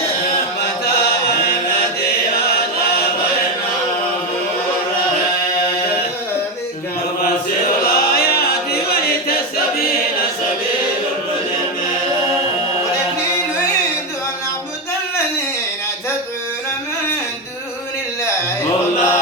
فتاب من بعده وتاب إنه غفور رحيم. نفسر الآيات ولتستبين سبيل المجرمين. قل إني نريد أن أعبد الذين تدعون من دون الله قل لا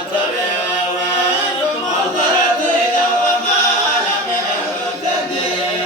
أتبع أهواءكم قد ضللت إذا وما أنا من المهتدين.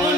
قل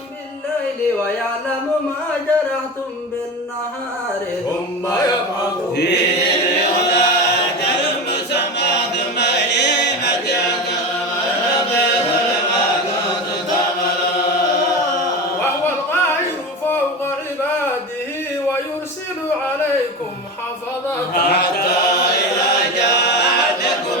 يرسل عليكم حفظة حتى إذا جاءتكم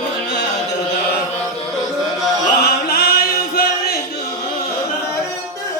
وهم لا يفردون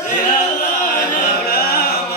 إلى الله أمرهم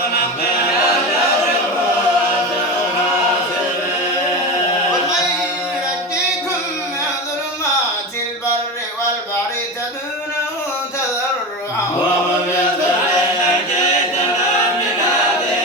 ومن ينجيكم من ظلمات البر والبحر تدعونه تضرعا وهم يدعون نجيتنا من هذه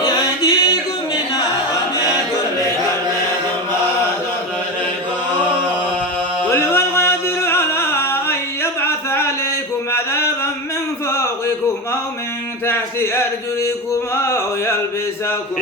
يهديكم منها ومن كل كلمة ما تضلكم قل هو القادر على أن يبعث عليكم عذابا من فوقكم أو من تحت أرجلكم أو يلبسكم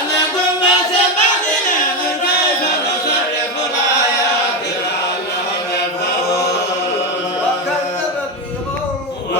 أنكم ما سمعتنا من كيف نصرف الآيات لعلهم يفقهون وكذب في قومه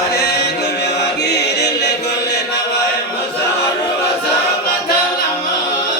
عليكم بوكيل لكل نبأ مستقر وسوف تعلمون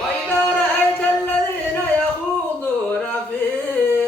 وإذا رأيت الذين يخوضون في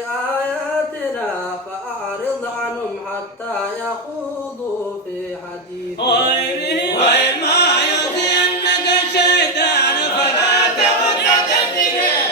آياتنا فأعرض عنهم حتى يخوضوا في حديث غيره وإما ينسينك الشيطان فلا تقعد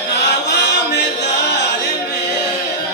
مع القوم الظالمين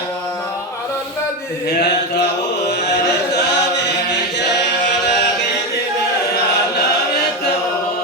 على الذي يتقون للظالم شيء ولكن لعلهم يتقون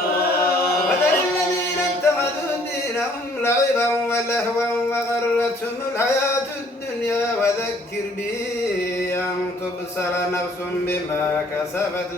وذر الذين اتخذوا دينهم لعبا ولهوا وغرتهم الحياة الدنيا وذكر به أن تبصر نفس بما كسبت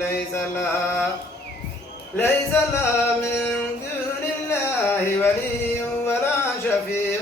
ليس لها من دون الله ولي ولا شفيع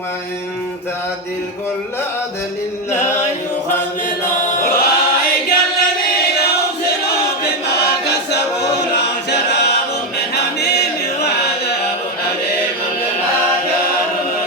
وإن تعدل كل عدل لا يؤخذ منها أولئك الذين أرسلوا بما كسبوا لهم شراب من حميم وعذاب أليم بما كانوا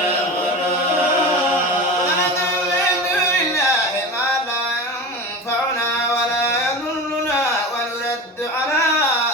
ونذر من دون الله ما لا ينفعنا ولا يضرنا ونرد على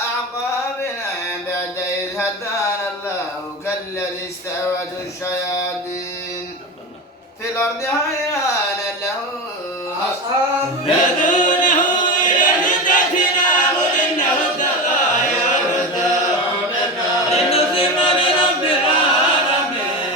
أعقابنا بعد إذ هدانا الله كالذي استهوته الشياطين في الأرض حيرانا له أصحاب يدعونه إلى هدتنا قل إن هدى الله هدى إن نسلم لرب العالمين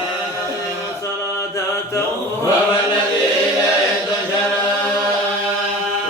صلاة وهو الذي لا يتشرى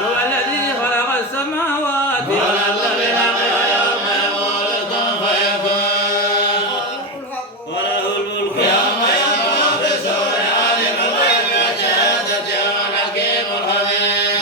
هو الذي خلق السماوات والأرض بالحق يوم يقول كن فيكون وله الملك يوم ينفخ في الصور عالم الغيب والشهادة هو الحكيم الخبير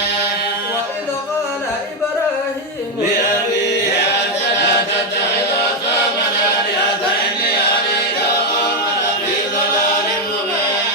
وإذ قال إبراهيم لأبيه لا تتخذ أصناما آلهة إني أريك وقومك في ضلال مبين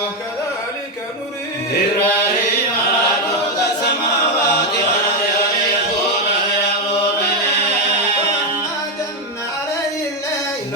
وكذلك نري إبراهيم ملكوت السماوات والأرض وليكون من المؤمنين ما جن عليه الليل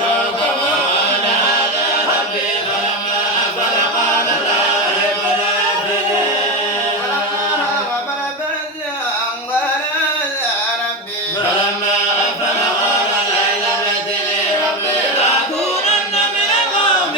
قال هذا ربي فلما أفل قال لا أحب الآفلين فلما أفل قال لئن لم يهدني ربي لأكونن من القوم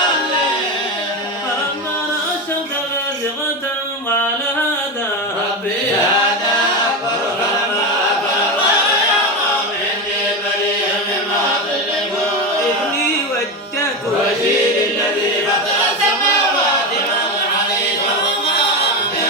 الضالين فلما رأى الشمس بازغة قال هذا ربي هذا أكبر فلما أفل قال يا قوم إني بريء مما تشركون إني وجهت وجهي للذي فطر السماوات والأرض حنيفا وما أنا من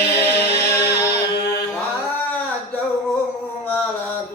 المشركين وعادهم ولا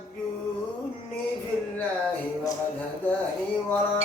تحاجوني في الله وقد هداني ولا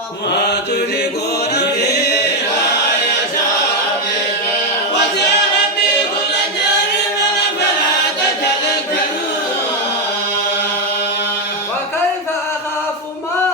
ما تشركون به لا يشاء به وسع ربي كل شيء فلا تتذكرون وكيف أخاف ما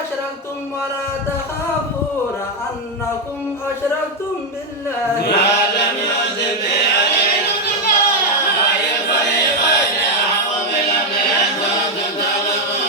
أشركتم ولا تخافون أنكم أشركتم بالله ما لم ينزل به عليكم سلطانا أي الفريقين أحق بالأمن إن كنتم تعلمون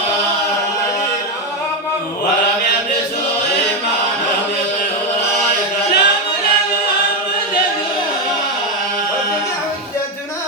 ولم يلبسوا إيمانهم بظلم لا مدد أنفسهم وتلك حجتنا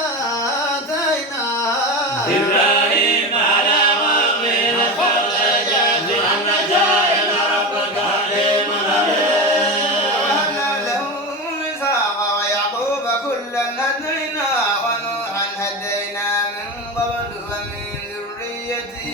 آتيناها إبراهيم على قومه فاحتجت أن شائر ربك عليم حليم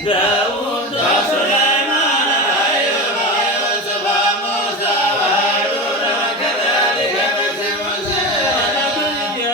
داود وسليمان أيوب ويوسف وموسى وهارون وكذلك نجزي المحسنين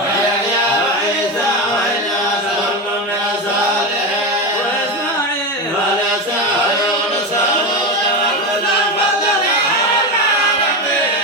ويحيى وعيسى وإلياس كل من الصالحين وإسماعيل واليسع ويونس ولوط وكلا فضلنا على العالمين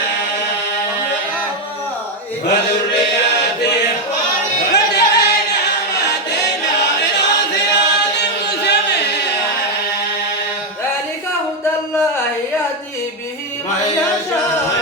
وذرياتهم وهدينا وآتينا إلى صراط مستقيم ذلك هدى الله يهدي به من يشاء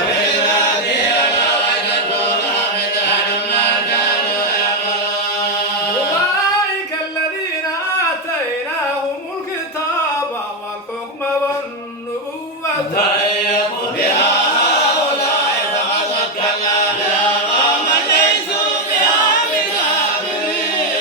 أولئك الذين آتيناهم الكتاب والحكم والنبوة فأيقوا بها هؤلاء فقد وكلنا بها قوما ليسوا بها بكافرين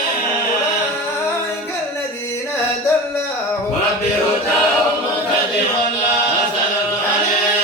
أولئك الذين هدى الله وبهداهم مقتدر لا أسألك عليه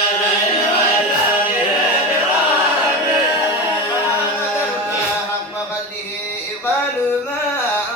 حق قدره قالوا ما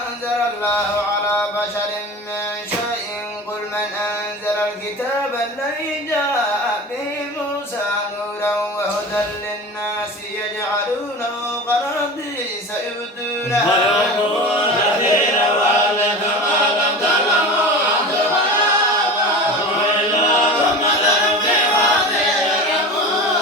أنزل الله على بشر من شيء قل من أنزل الكتاب الذي جاء به موسى نورا وهدى للناس يجعلونه قراطيس يبدونها ويقولون كثيرا وألف ما لم تعلموا أنتم ولا آباؤكم إلا مثل في هذه الأمور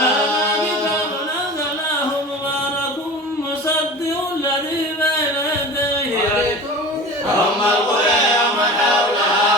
هذا كتاب أنزلناه مبارك مصدق الذي بين يديه هم القرى ومن حولها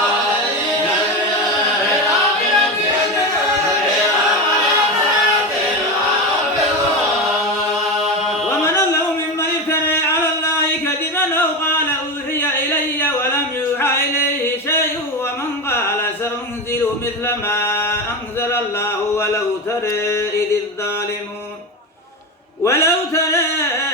ومن الله ممن افترى على الله كذبا أو قال أوحي إلي ولم يوحى إليه شيء ومن قال سأنزل مثل ما أنزل الله ولو ترى إذ الظالمون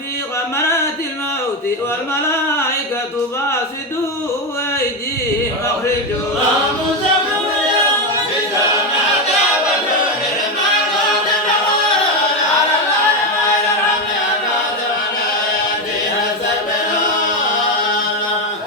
في غمرات الموت والملائكة باسطوا أيديهم أخرجوا أنفسكم اليوم تجزون عذاب الهون بما كنتم تقولون على الله غير الحق وكنتم عن آياته تستكبرون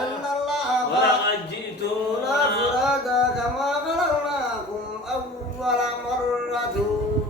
إن الله ولقد جئتمونا فرادا كما خلقناكم أول مرة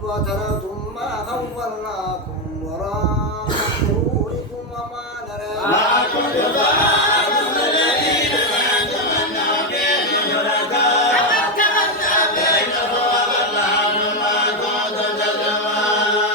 وتركتم ما خولناكم وراء ظهوركم وما نرى معكم شفعاءكم الذين زعمتم أنهم فيكم شركاء فقد تمتع بينكم وضل عنهم ما كنتم تزعمون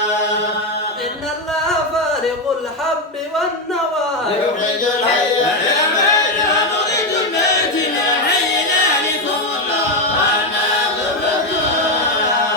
إن الله فارق الحب والنوى يخرج الحي من الميت ومخرج الميت من الحي ذلكم الله أنا تؤفكون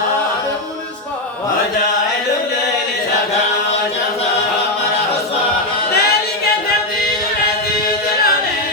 خالق الإصحاب وجاعل الليل سكنا والشمس والقمر حسبانا ذلك تقدير العزيز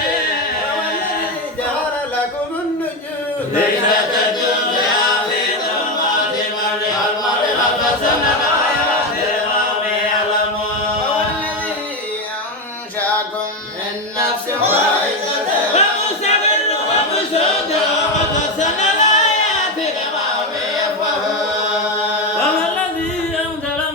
العليم جعل لكم النجوم ليس الدنيا في ظلمات البر والبحر قد فصلنا الآيات لقوم يعلمون والذي أنشأكم من نفس واحدة ومستقر ومشهود وقد فصلنا الآيات لقوم يفقهون وهو الذي أنزل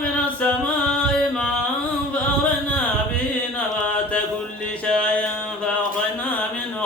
من السماء ماء فأخرجنا به نبات كل شيء فأخرجنا منه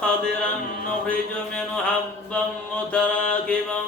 خضرا نخرج منه حبا متراكبا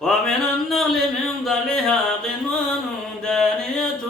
ومن النخل من ظلها قنوان دانية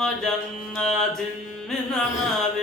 وجنات من أعناب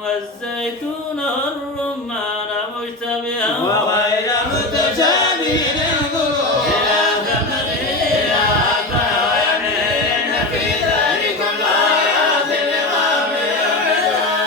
والزيتون والرمان مشتبها وغير متشابه انظروا إلى ثمره حتى وينهين في ذلكم الآيات لقوم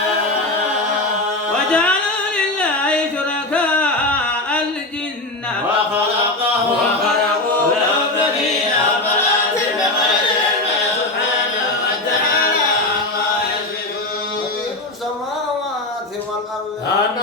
يعقلون وجعلوا لله شركاء الجن وخلقوا له بنين وبنات بغير علم سبحانه وتعالى عما يشركون بديع السماوات والأرض أن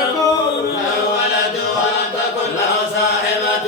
يكون له ولد ولم تكن له صاحبة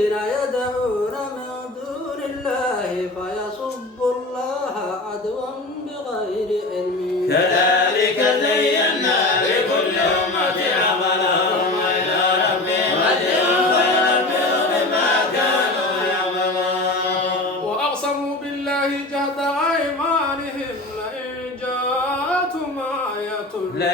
الذين يدعون من دون الله فيسبوا الله عدوا بغير علم كذلك زينا لكل أمة عملهم وإلى ربهم مرجعهم فينبئهم بما كانوا يعملون. وأقسموا بالله جهد أيمانهم لئن جاءتهم آية لا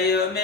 يؤمن